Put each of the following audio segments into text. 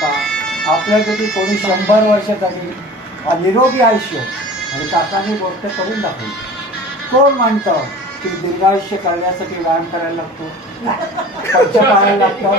का आपल्यापैकी कोणी 100 वर्ष जगेल निरोगी आयुष्य आणि काकांनी गोष्ट करून दाखवली. कोण म्हणतं की दीर्घायुष्य करण्यासाठी व्यायाम करायला लागतो, पक्ष पाळायला लागतं.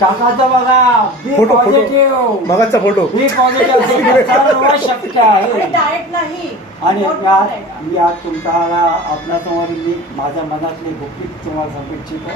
काकाचा बघा बी फोटो पॉझिटिव्ह, मगाचा फोटो बी पॉझिटिव्ह सर्व शक्य आहे. डाएट नाही आणि मी आज तुम्हाला आपल्यासमोर मी माझ्या मनातली गुपित तुम्हाला सांगू इच्छितो.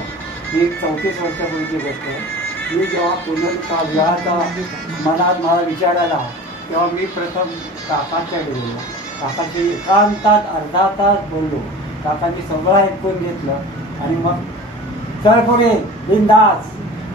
ही 34 वर्षापूर्वीची गोष्ट आहे. मी जेव्हा पुनर्विवाहाचा मनात मला विचार आला तेव्हा मी प्रथम काकांच्याकडे बोललो. काकाशी एकांतात अर्धा तास बोललो. काकांनी सगळं ऐकून घेतलं आणि मग चल पुढे बिनधास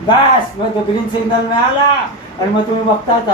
बस. मग तो ग्रीन सिग्नल मिळाला आणि मग तुम्ही बघताच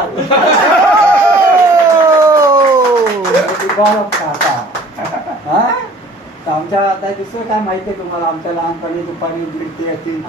आमच्या आता दुसरं काय माहिती आहे तुम्हाला, आमच्या लहानपणी दुपारी दीड ते 3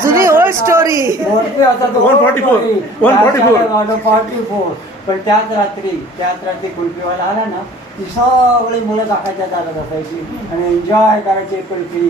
जुनी ओल्ड स्टोरी 144. पण त्याच रात्री कुल्फीवाला आला ना ती सगळी मुलं काकाच्या दारात असायची आणि एन्जॉय करायची कुल्फी.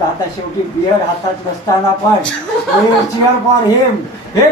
तर आता शेवटी बियर हातात नसताना पण चिअर फॉर हिम. हे